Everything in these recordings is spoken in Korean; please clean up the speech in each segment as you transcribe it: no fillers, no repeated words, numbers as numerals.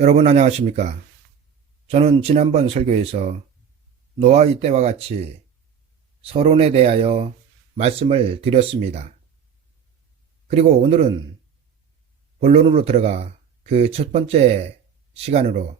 여러분 안녕하십니까? 저는 지난번 설교에서 노아의 때와 같이 서론에 대하여 말씀을 드렸습니다. 그리고 오늘은 본론으로 들어가 그 첫 번째 시간으로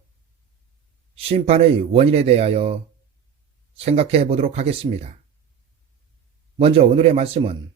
심판의 원인에 대하여 생각해 보도록 하겠습니다. 먼저 오늘의 말씀은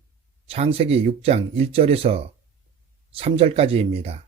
창세기 6장 1절에서 3절까지입니다.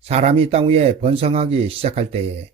사람이 땅 위에 번성하기 시작할 때에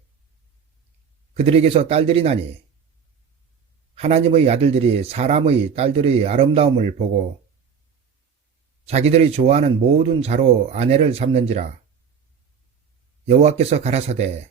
그들에게서 딸들이 나니 하나님의 아들들이 사람의 딸들의 아름다움을 보고 자기들이 좋아하는 모든 자로 아내를 삼는지라. 여호와께서 가라사대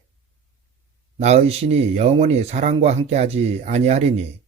나의 신이 영원히 사람과 함께하지 아니하리니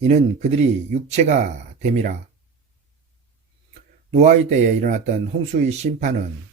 이는 그들이 육체가 됨이라. 노아의 때에 일어났던 홍수의 심판은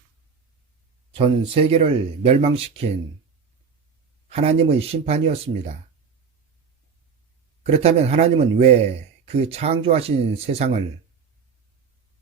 전 세계를 멸망시킨 하나님의 심판이었습니다. 그렇다면 하나님은 왜 그 창조하신 세상을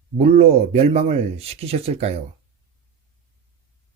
물로 멸망을 시키셨을까요?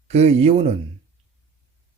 그 이유는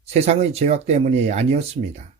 세상의 죄악 때문이 아니었습니다.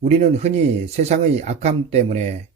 우리는 흔히 세상의 악함 때문에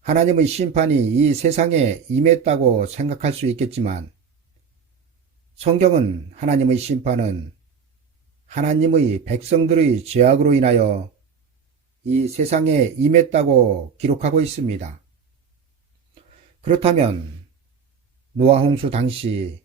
하나님의 심판이 이 세상에 임했다고 생각할 수 있겠지만 성경은 하나님의 심판은 하나님의 백성들의 죄악으로 인하여 이 세상에 임했다고 기록하고 있습니다. 그렇다면 노아 홍수 당시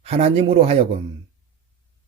하나님으로 하여금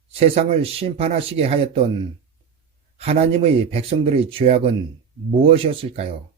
세상을 심판하시게 하였던 하나님의 백성들의 죄악은 무엇이었을까요?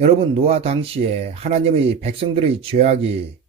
여러분, 노아 당시에 하나님의 백성들의 죄악이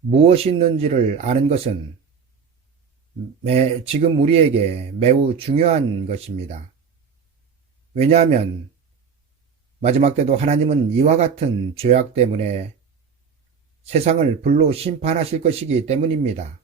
무엇이 있는지를 아는 것은 지금 우리에게 매우 중요한 것입니다. 왜냐하면 마지막 때도 하나님은 이와 같은 죄악 때문에 세상을 불로 심판하실 것이기 때문입니다.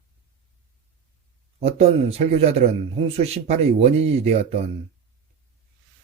어떤 설교자들은 홍수 심판의 원인이 되었던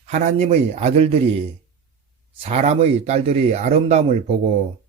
하나님의 아들들이 사람의 딸들이 아름다움을 보고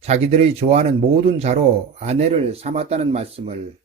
자기들이 좋아하는 모든 자로 아내를 삼았다는 말씀을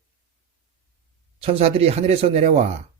천사들이 하늘에서 내려와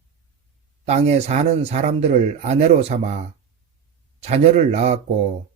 땅에 사는 사람들을 아내로 삼아 자녀를 낳았고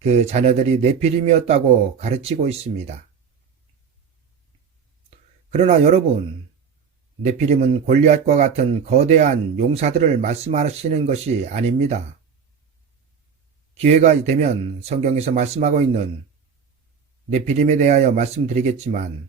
그 자녀들이 네피림이었다고 가르치고 있습니다. 그러나 여러분, 네피림은 골리앗과 같은 거대한 용사들을 말씀하시는 것이 아닙니다. 기회가 되면 성경에서 말씀하고 있는 네피림에 대하여 말씀드리겠지만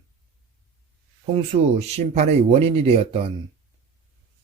홍수 심판의 원인이 되었던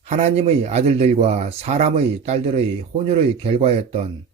하나님의 아들들과 사람의 딸들의 혼혈의 결과였던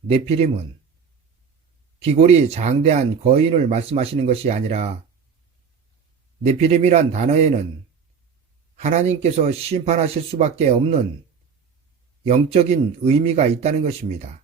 네피림은 기골이 장대한 거인을 말씀하시는 것이 아니라 네피림이란 단어에는 하나님께서 심판하실 수밖에 없는 영적인 의미가 있다는 것입니다.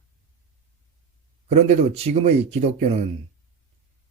그런데도 지금의 기독교는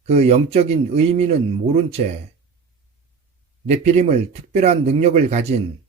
그 영적인 의미는 모른 채 네피림을 특별한 능력을 가진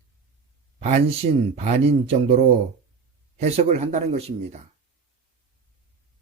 반신 반인 정도로 해석을 한다는 것입니다.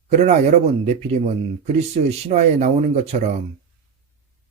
그러나 여러분, 네피림은 그리스 신화에 나오는 것처럼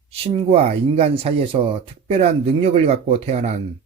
신과 인간 사이에서 특별한 능력을 갖고 태어난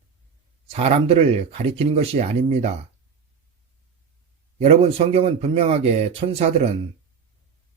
사람들을 가리키는 것이 아닙니다. 여러분, 성경은 분명하게 천사들은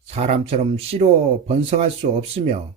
사람처럼 씨로 번성할 수 없으며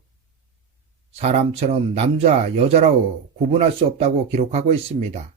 사람처럼 남자, 여자로 구분할 수 없다고 기록하고 있습니다.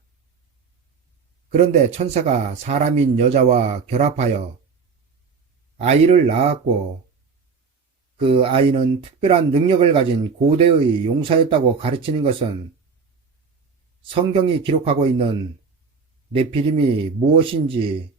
그런데 천사가 사람인 여자와 결합하여 아이를 낳았고 그 아이는 특별한 능력을 가진 고대의 용사였다고 가르치는 것은 성경이 기록하고 있는 네피림이 무엇인지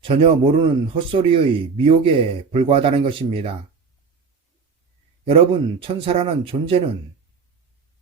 전혀 모르는 헛소리의 미혹에 불과하다는 것입니다. 여러분, 천사라는 존재는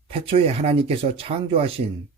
태초에 하나님께서 창조하신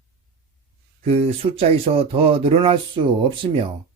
그 숫자에서 더 늘어날 수 없으며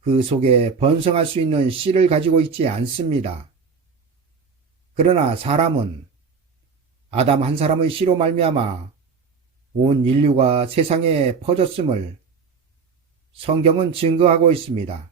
그 속에 번성할 수 있는 씨를 가지고 있지 않습니다. 그러나 사람은 아담 한 사람의 씨로 말미암아 온 인류가 세상에 퍼졌음을 성경은 증거하고 있습니다.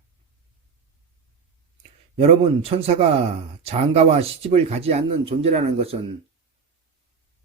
여러분, 천사가 장가와 시집을 가지 않는 존재라는 것은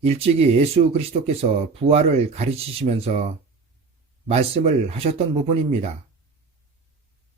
일찍이 예수 그리스도께서 부활을 가르치시면서 말씀을 하셨던 부분입니다.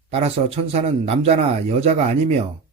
따라서 천사는 남자나 여자가 아니며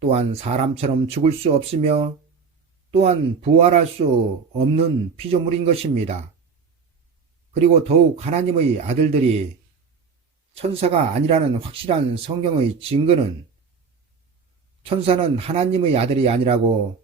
또한 사람처럼 죽을 수 없으며 또한 부활할 수 없는 피조물인 것입니다. 그리고 더욱 하나님의 아들들이 천사가 아니라는 확실한 성경의 증거는 천사는 하나님의 아들이 아니라고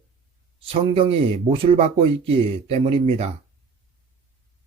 성경이 못을 받고 있기 때문입니다.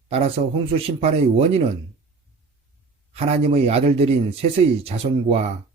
따라서 홍수 심판의 원인은 하나님의 아들들인 셋의 자손과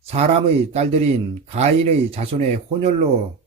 사람의 딸들인 가인의 자손의 혼혈로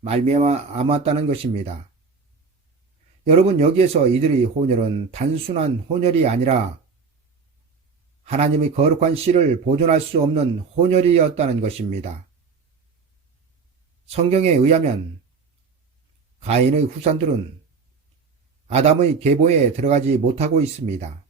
말미암았다는 것입니다. 여러분, 여기에서 이들의 혼혈은 단순한 혼혈이 아니라 하나님의 거룩한 씨를 보존할 수 없는 혼혈이었다는 것입니다. 성경에 의하면 가인의 후손들은 아담의 계보에 들어가지 못하고 있습니다.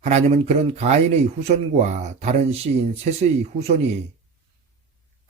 하나님은 그런 가인의 후손과 다른 씨인 셋의 후손이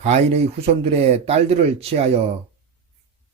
가인의 후손들의 딸들을 취하여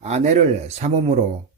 아내를 삼음으로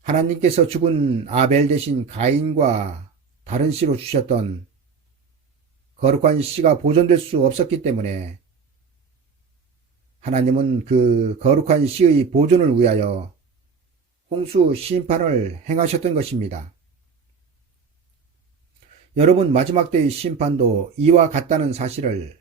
하나님께서 죽은 아벨 대신 가인과 다른 씨로 주셨던 거룩한 씨가 보존될 수 없었기 때문에 하나님은 그 거룩한 씨의 보존을 위하여 홍수 심판을 행하셨던 것입니다. 여러분, 마지막 때의 심판도 이와 같다는 사실을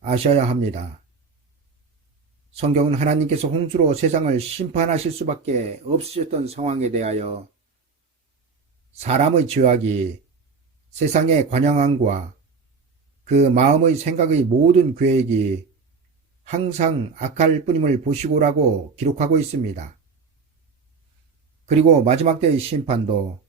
아셔야 합니다. 성경은 하나님께서 홍수로 세상을 심판하실 수밖에 없으셨던 상황에 대하여 사람의 죄악이 세상의 관영함과 그 마음의 생각의 모든 계획이 항상 악할 뿐임을 보시고라고 기록하고 있습니다. 그리고 마지막 때의 심판도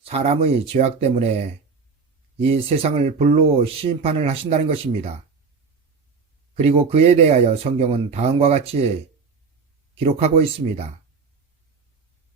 사람의 죄악 때문에 이 세상을 불로 심판을 하신다는 것입니다. 그리고 그에 대하여 성경은 다음과 같이 기록하고 있습니다.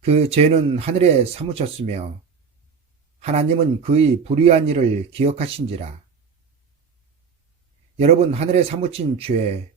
그 죄는 하늘에 사무쳤으며 하나님은 그의 불의한 일을 기억하신지라. 여러분, 하늘에 사무친 죄,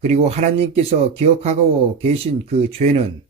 그리고 하나님께서 기억하고 계신 그 죄는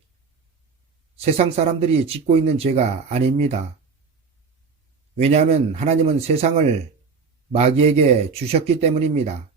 세상 사람들이 짓고 있는 죄가 아닙니다. 왜냐하면 하나님은 세상을 마귀에게 주셨기 때문입니다.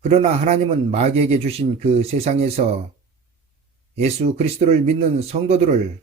그러나 하나님은 마귀에게 주신 그 세상에서 예수 그리스도를 믿는 성도들을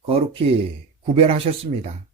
거룩히 구별하셨습니다.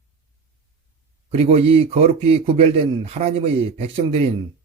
그리고 이 거룩히 구별된 하나님의 백성들인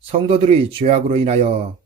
성도들의 죄악으로 인하여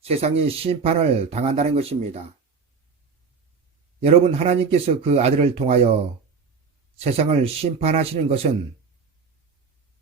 세상이 심판을 당한다는 것입니다. 여러분, 하나님께서 그 아들을 통하여 세상을 심판하시는 것은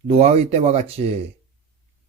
노아의 때와 같이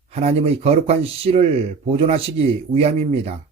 하나님의 거룩한 씨를 보존하시기 위함입니다.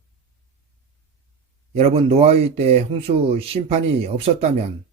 여러분, 노아의 때 홍수 심판이 없었다면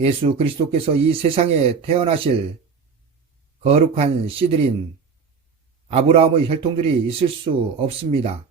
예수 그리스도께서 이 세상에 태어나실 거룩한 씨들인 아브라함의 혈통들이 있을 수 없습니다.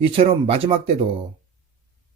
이처럼 마지막 때도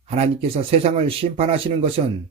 하나님께서 세상을 심판하시는 것은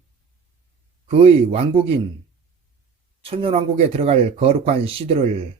그의 왕국인 천년왕국에 들어갈 거룩한 씨들을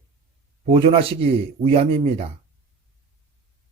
보존하시기 위함입니다.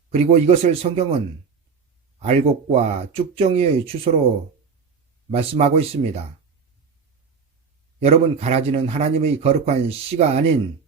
그리고 이것을 성경은 알곡과 쭉정이의 주소로 말씀하고 있습니다. 여러분, 가라지는 하나님의 거룩한 씨가 아닌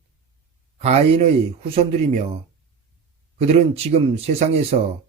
가인의 후손들이며 그들은 지금 세상에서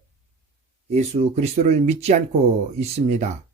예수 그리스도를 믿지 않고 있습니다.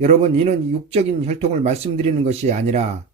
여러분, 이는 육적인 혈통을 말씀드리는 것이 아니라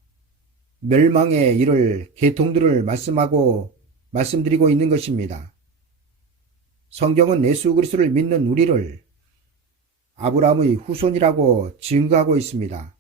멸망의 이를 계통들을 말씀드리고 있는 것입니다. 성경은 예수 그리스도를 믿는 우리를 아브라함의 후손이라고 증거하고 있습니다.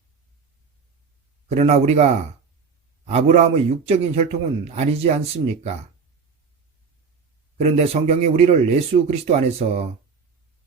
그러나 우리가 아브라함의 육적인 혈통은 아니지 않습니까? 그런데 성경이 우리를 예수 그리스도 안에서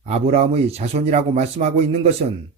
아브라함의 자손이라고 말씀하고 있는 것은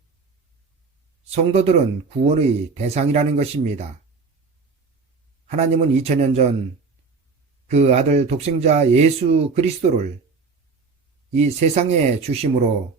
성도들은 구원의 대상이라는 것입니다. 하나님은 2000년 전 그 아들 독생자 예수 그리스도를 이 세상에 주심으로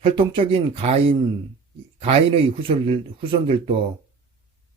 혈통적인 가인의 후손들도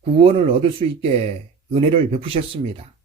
구원을 얻을 수 있게 은혜를 베푸셨습니다.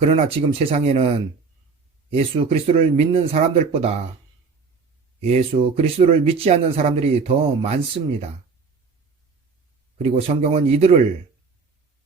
그러나 지금 세상에는 예수 그리스도를 믿는 사람들보다 예수 그리스도를 믿지 않는 사람들이 더 많습니다. 그리고 성경은 이들을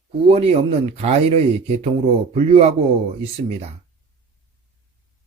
구원이 없는 가인의 계통으로 분류하고 있습니다.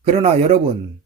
그러나 여러분,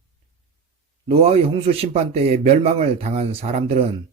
노아의 홍수 심판 때에 멸망을 당한 사람들은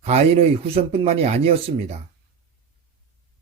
가인의 후손뿐만이 아니었습니다.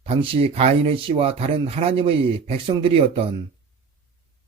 당시 가인의 씨와 다른 하나님의 백성들이었던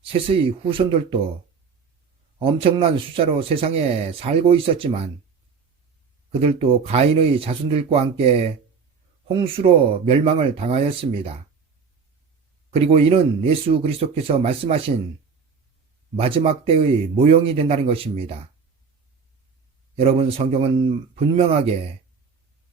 셋의 후손들도 엄청난 숫자로 세상에 살고 있었지만 그들도 가인의 자손들과 함께 홍수로 멸망을 당하였습니다. 그리고 이는 예수 그리스도께서 말씀하신 마지막 때의 모형이 된다는 것입니다. 여러분, 성경은 분명하게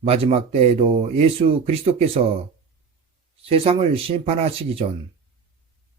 마지막 때에도 예수 그리스도께서 세상을 심판하시기 전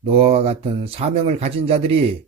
노아와 같은 사명을 가진 자들이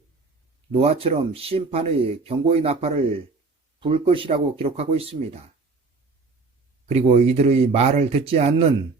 노아처럼 심판의 경고의 나팔을 불 것이라고 기록하고 있습니다. 그리고 이들의 말을 듣지 않는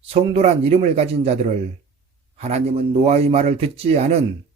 성도란 이름을 가진 자들을 하나님은 노아의 말을 듣지 않은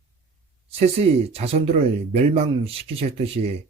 셋의 자손들을 멸망시키셨듯이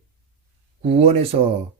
구원에서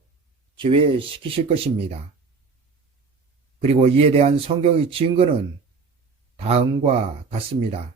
제외시키실 것입니다. 그리고 이에 대한 성경의 증거는 다음과 같습니다.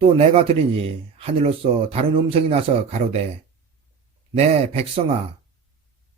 또 내가 들으니 하늘로서 다른 음성이 나서 가로되 내 백성아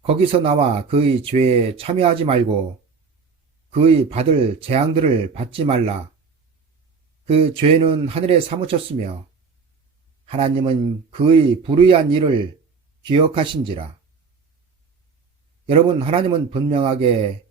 거기서 나와 그의 죄에 참여하지 말고 그의 받을 재앙들을 받지 말라. 그 죄는 하늘에 사무쳤으며 하나님은 그의 불의한 일을 기억하신지라. 여러분, 하나님은 분명하게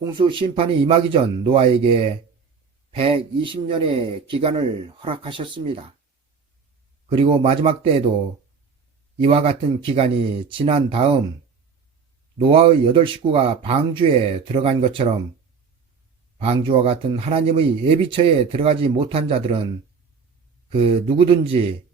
홍수 심판이 임하기 전 노아에게 120년의 기간을 허락하셨습니다. 그리고 마지막 때에도 이와 같은 기간이 지난 다음 노아의 8 식구가 방주에 들어간 것처럼 방주와 같은 하나님의 예비처에 들어가지 못한 자들은 그 누구든지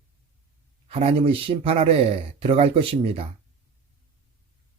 하나님의 심판 아래 들어갈 것입니다.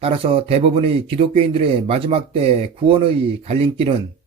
따라서 대부분의 기독교인들의 마지막 때 구원의 갈림길은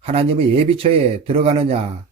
하나님의 예비처에 들어가느냐,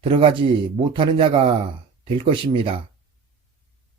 들어가지 못하느냐가 될 것입니다.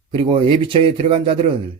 그리고 예비처에 들어간 자들은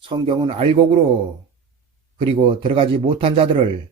성경은 알곡으로, 그리고 들어가지 못한 자들을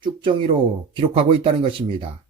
쭉정이로 기록하고 있다는 것입니다.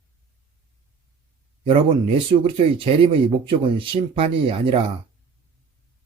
여러분, 예수 그리스도의 재림의 목적은 심판이 아니라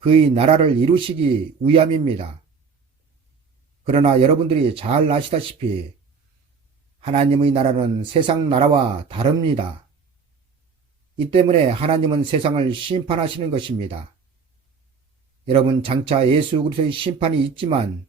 그의 나라를 이루시기 위함입니다. 그러나 여러분들이 잘 아시다시피 하나님의 나라는 세상 나라와 다릅니다. 이 때문에 하나님은 세상을 심판하시는 것입니다. 여러분, 장차 예수 그리스도의 심판이 있지만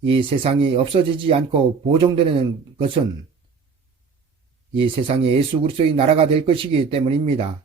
이 세상이 없어지지 않고 보존되는 것은 이 세상이 예수 그리스도의 나라가 될 것이기 때문입니다.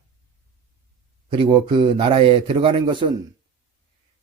그리고 그 나라에 들어가는 것은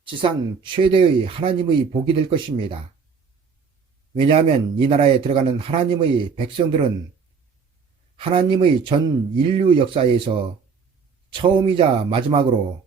지상 최대의 하나님의 복이 될 것입니다. 왜냐하면 이 나라에 들어가는 하나님의 백성들은 하나님의 전 인류 역사에서 처음이자 마지막으로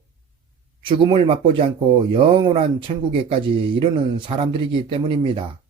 죽음을 맛보지 않고 영원한 천국에까지 이르는 사람들이기 때문입니다.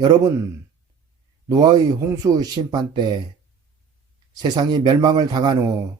여러분, 노아의 홍수 심판 때 세상이 멸망을 당한 후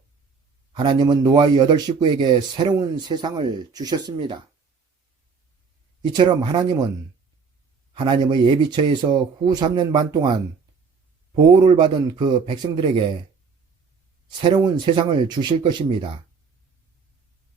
하나님은 노아의 8 식구에게 새로운 세상을 주셨습니다. 이처럼 하나님은 하나님의 예비처에서 후 3년 반 동안 보호를 받은 그 백성들에게 새로운 세상을 주실 것입니다.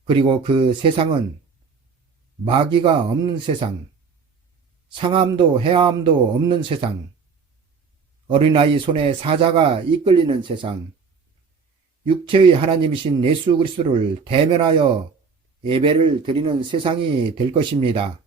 그리고 그 세상은 마귀가 없는 세상, 상함도 해함도 없는 세상, 어린아이 손에 사자가 이끌리는 세상, 육체의 하나님이신 예수 그리스도를 대면하여 예배를 드리는 세상이 될 것입니다.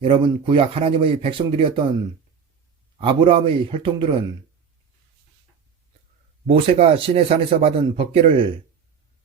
여러분, 구약 하나님의 백성들이었던 아브라함의 혈통들은 모세가 시내산에서 받은 법궤를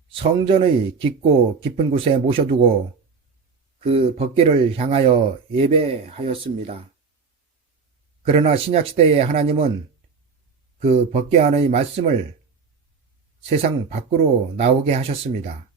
성전의 깊고 깊은 곳에 모셔두고 그 법궤를 향하여 예배하였습니다. 그러나 신약시대에 하나님은 그 법궤 안의 말씀을 세상 밖으로 나오게 하셨습니다.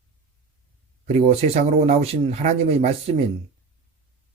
그리고 세상으로 나오신 하나님의 말씀인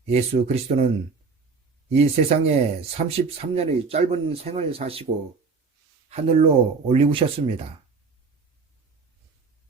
예수 그리스도는 이 세상에 33년의 짧은 생을 사시고 하늘로 올리우셨습니다.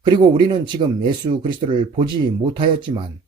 그리고 우리는 지금 예수 그리스도를 보지 못하였지만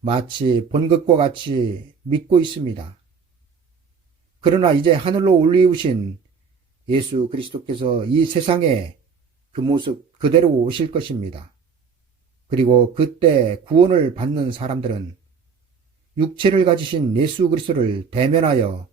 마치 본 것과 같이 믿고 있습니다. 그러나 이제 하늘로 올리우신 예수 그리스도께서 이 세상에 그 모습 그대로 오실 것입니다. 그리고 그때 구원을 받는 사람들은 육체를 가지신 예수 그리스도를 대면하여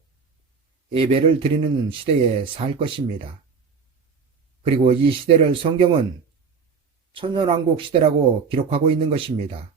예배를 드리는 시대에 살 것입니다. 그리고 이 시대를 성경은 천년왕국 시대라고 기록하고 있는 것입니다.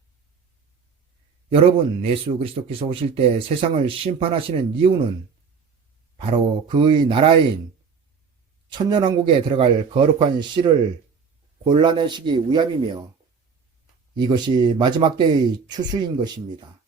여러분, 예수 그리스도께서 오실 때 세상을 심판하시는 이유는 바로 그의 나라인 천년왕국에 들어갈 거룩한 씨를 골라내시기 위함이며 이것이 마지막 때의 추수인 것입니다.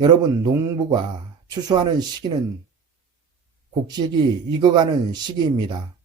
여러분, 농부가 추수하는 시기는 곡식이 익어가는 시기입니다.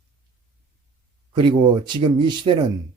그리고 지금 이 시대는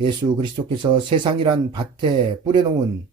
예수 그리스도께서 세상이란 밭에 뿌려놓은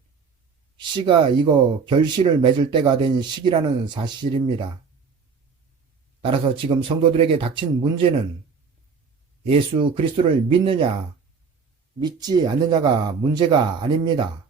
씨가 익어 결실을 맺을 때가 된 시기라는 사실입니다. 따라서 지금 성도들에게 닥친 문제는 예수 그리스도를 믿느냐, 믿지 않느냐가 문제가 아닙니다.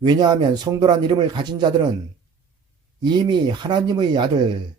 왜냐하면 성도란 이름을 가진 자들은 이미 하나님의 아들,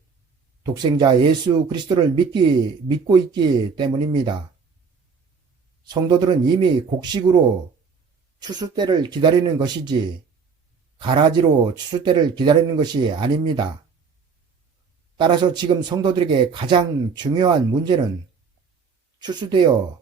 독생자 예수 그리스도를 믿고 있기 때문입니다. 성도들은 이미 곡식으로 추수 때를 기다리는 것이지 가라지로 추수 때를 기다리는 것이 아닙니다. 따라서 지금 성도들에게 가장 중요한 문제는 추수되어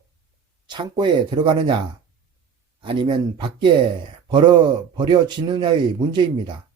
창고에 들어가느냐 아니면 밖에 버려지느냐의 문제입니다.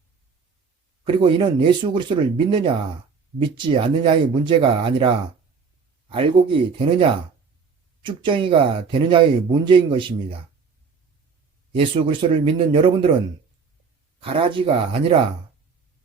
그리고 이는 예수 그리스도를 믿느냐 믿지 않느냐의 문제가 아니라 알곡이 되느냐 쭉정이가 되느냐의 문제인 것입니다. 예수 그리스도를 믿는 여러분들은 가라지가 아니라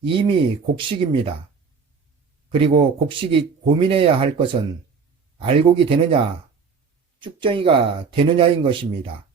이미 곡식입니다. 그리고 곡식이 고민해야 할 것은 알곡이 되느냐 쭉정이가 되느냐인 것입니다.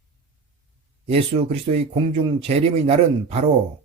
예수 그리스도의 공중 재림의 날은 바로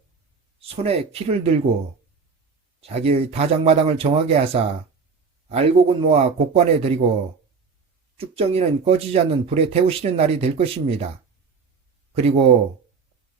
손에 키를 들고 자기의 다장마당을 정하게 하사 알곡은 모아 곡관에 들이고 쭉정이는 꺼지지 않는 불에 태우시는 날이 될 것입니다. 그리고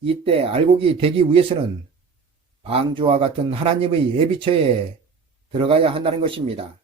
이때 알곡이 되기 위해서는 방주와 같은 하나님의 예비처에 들어가야 한다는 것입니다.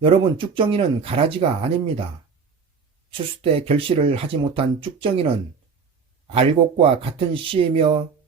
여러분, 쭉정이는 가라지가 아닙니다. 추수 때 결실을 하지 못한 쭉정이는 알곡과 같은 씨이며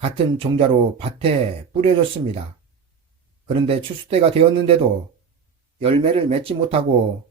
같은 종자로 밭에 뿌려졌습니다. 그런데 추수 때가 되었는데도 열매를 맺지 못하고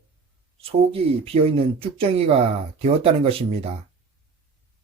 속이 비어있는 쭉정이가 되었다는 것입니다.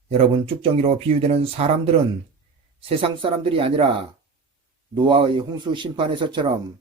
여러분, 쭉정이로 비유되는 사람들은 세상 사람들이 아니라 노아의 홍수 심판에서처럼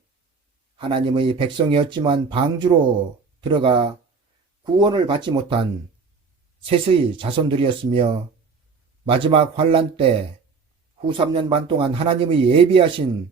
하나님의 백성이었지만 방주로 들어가 구원을 받지 못한 셋의 자손들이었으며 마지막 환란 때 후 3년 반 동안 하나님의 예비하신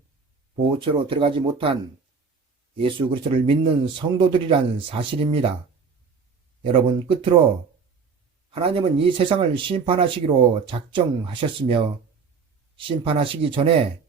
보호처로 들어가지 못한 예수 그리스도를 믿는 성도들이란 사실입니다. 여러분, 끝으로 하나님은 이 세상을 심판하시기로 작정하셨으며 심판하시기 전에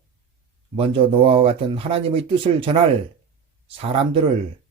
먼저 노아와 같은 하나님의 뜻을 전할 사람들을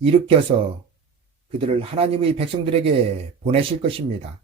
일으켜서 그들을 하나님의 백성들에게 보내실 것입니다.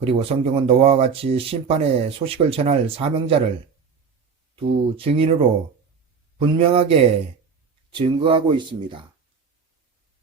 그리고 성경은 노아와 같이 심판의 소식을 전할 사명자를 두 증인으로 분명하게 증거하고 있습니다.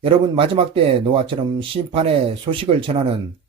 여러분, 마지막 때 노아처럼 심판의 소식을 전하는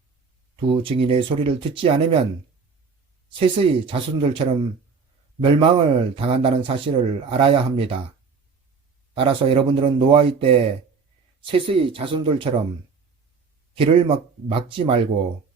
두 증인의 소리를 듣지 않으면 셋의 자손들처럼 멸망을 당한다는 사실을 알아야 합니다. 따라서 여러분들은 노아의 때 셋의 자손들처럼 길을 막지 말고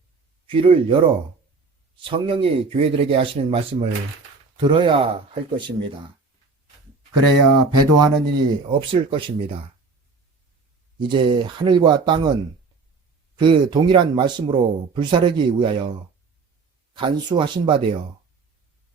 귀를 열어 성령이 교회들에게 하시는 말씀을 들어야 할 것입니다. 그래야 배도하는 일이 없을 것입니다. 이제 하늘과 땅은 그 동일한 말씀으로 불사르기 위하여 간수하신 바 되어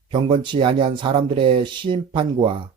경건치 아니한 사람들의 심판과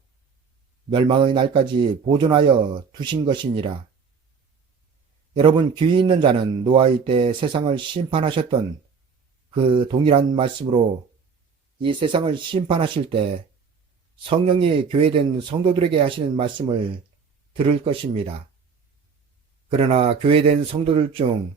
멸망의 날까지 보존하여 두신 것이니라. 여러분, 귀 있는 자는 노아의 때 세상을 심판하셨던 그 동일한 말씀으로 이 세상을 심판하실 때 성령이 교회된 성도들에게 하시는 말씀을 들을 것입니다. 그러나 교회된 성도들 중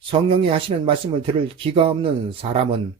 성령이 하시는 말씀을 들을 귀가 없는 사람은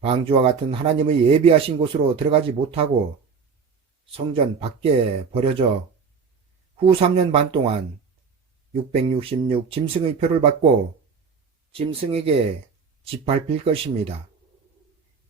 방주와 같은 하나님의 예비하신 곳으로 들어가지 못하고 성전 밖에 버려져 후 3년 반 동안 666 짐승의 표를 받고 짐승에게 짓밟힐 것입니다.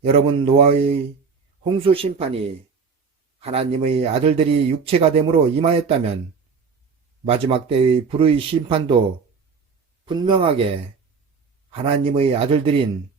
여러분, 노아의 홍수 심판이 하나님의 아들들이 육체가 됨으로 임하였다면 마지막 때의 불의 심판도 분명하게 하나님의 아들들인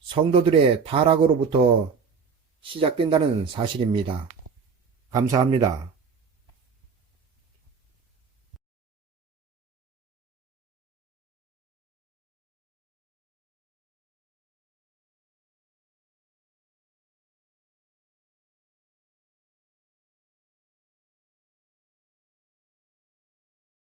성도들의 타락으로부터 시작된다는 사실입니다. 감사합니다.